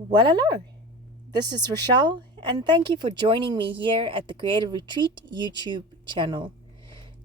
Well, hello. This is Rochelle, and thank you for joining me here at the Creative Retreat YouTube channel.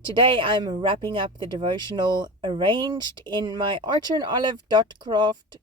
Today I'm wrapping up the devotional arranged in my archerandolive.craft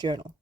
journal.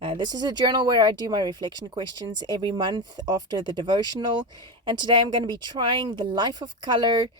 This is a journal where I do my reflection questions every month after the devotional, and today I'm going to be trying the Life of Color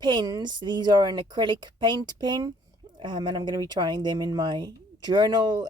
pens. These are an acrylic paint pen, and I'm going to be trying them in my journal.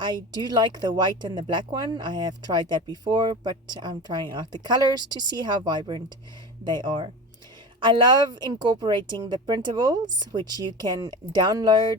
I do like the white and the black one. I have tried that before, but I'm trying out the colors to see how vibrant they are. I love incorporating the printables, which you can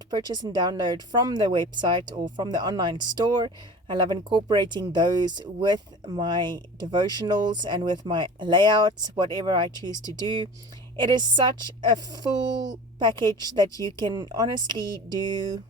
purchase and download from the website or from the online store. I love incorporating those with my devotionals and with my layouts, whatever I choose to do. It is such a full package that you can honestly do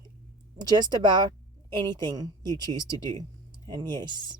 just about anything you choose to do. And yes,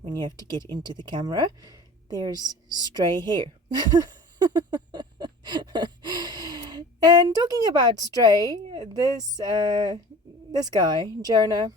when you have to get into the camera, there's stray hair. And talking about stray, this guy, Jonah,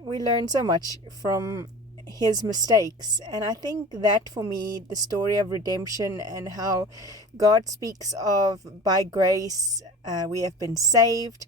we learn so much from his mistakes. And I think that for me, the story of redemption and how God speaks of by grace we have been saved,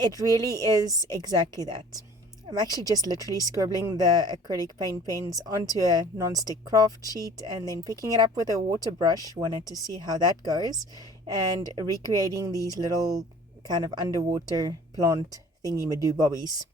it really is exactly that. I'm actually just literally scribbling the acrylic paint pens onto a non-stick craft sheet and then picking it up with a water brush. Wanted to see how that goes, and recreating these little kind of underwater plant thingy-madoo bobbies.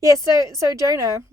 Yeah, so Jonah,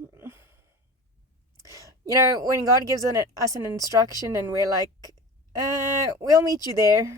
when God gives us an instruction and we're like, we'll meet you there.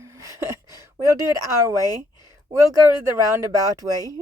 We'll do it our way. We'll go the roundabout way.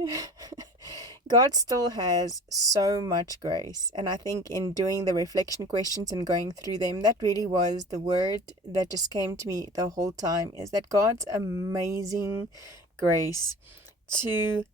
God still has so much grace. And I think in doing the reflection questions and going through them, that really was the word that just came to me the whole time, is that God's amazing grace to,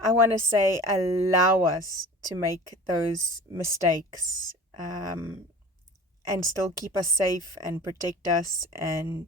I want to say, allow us to make those mistakes and still keep us safe and protect us. And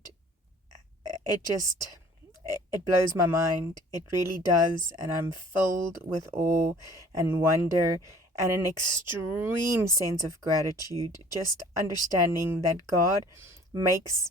it blows my mind. It really does. And I'm filled with awe and wonder and an extreme sense of gratitude, just understanding that God makes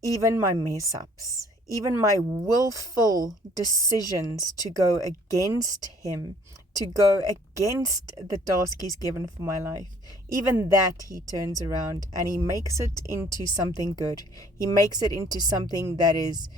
even my mess ups, even my willful decisions to go against Him, to go against the task He's given for my life, even that He turns around and He makes it into something good. He makes it into something that is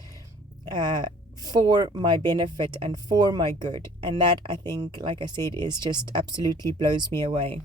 for my benefit and for my good. And that, I think, like I said, is just absolutely blows me away.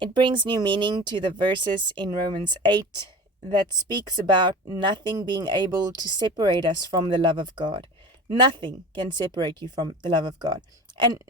It brings new meaning to the verses in Romans 8 that speaks about nothing being able to separate us from the love of God. Nothing can separate you from the love of God. And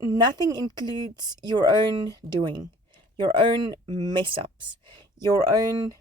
nothing includes your own doing, your own mess ups, your own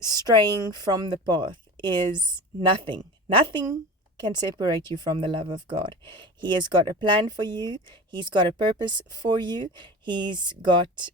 straying from the path is nothing. Nothing can separate you from the love of God. He has got a plan for you. He's got a purpose for you. He's got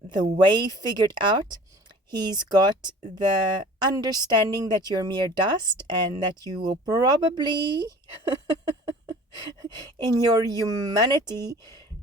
the way figured out. He's got the understanding that you're mere dust and that you will probably, in your humanity,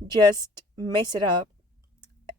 just mess it up.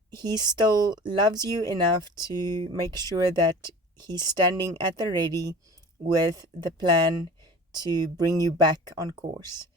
He still loves you enough to make sure that He's standing at the ready with the plan to bring you back on course.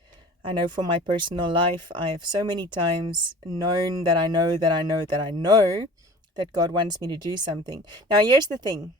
I know for my personal life, I have so many times known that I know that God wants me to do something. Now, here's the thing.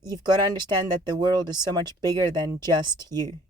You've got to understand that the world is so much bigger than just you.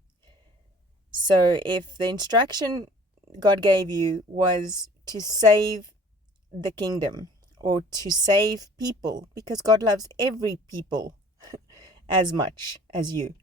So if the instruction God gave you was to save the kingdom or to save people, because God loves every people as much as you.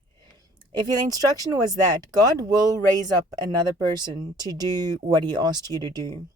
If the instruction was that, God will raise up another person to do what He asked you to do.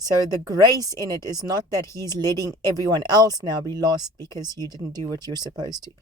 So the grace in it is not that He's letting everyone else now be lost because you didn't do what you're supposed to.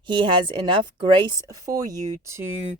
He has enough grace for you to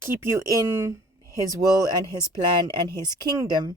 keep you in His will and His plan and His kingdom,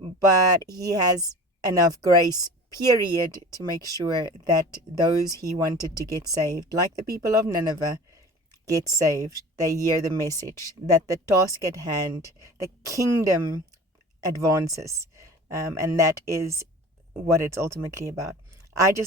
but He has enough grace, period, to make sure that those He wanted to get saved, like the people of Nineveh, get saved, they hear the message, that the task at hand, the kingdom advances. And that is what it's ultimately about.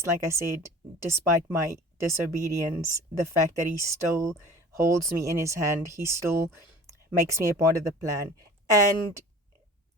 Like I said, despite my disobedience, the fact that he still holds me in his hand, he still makes me a part of the plan. And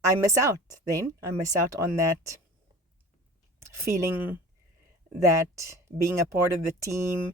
I miss out then. I miss out on that feeling, that being a part of the team,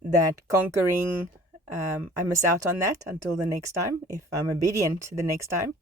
that conquering. I miss out on that until the next time, if I'm obedient the next time.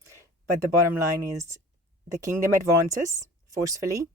But the bottom line is the kingdom advances forcefully,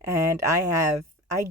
and I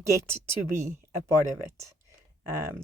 get to be a part of it.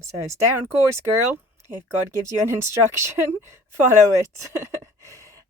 So stay on course, girl. If God gives you an instruction, follow it.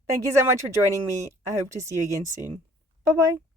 Thank you so much for joining me. I hope to see you again soon. Bye-bye.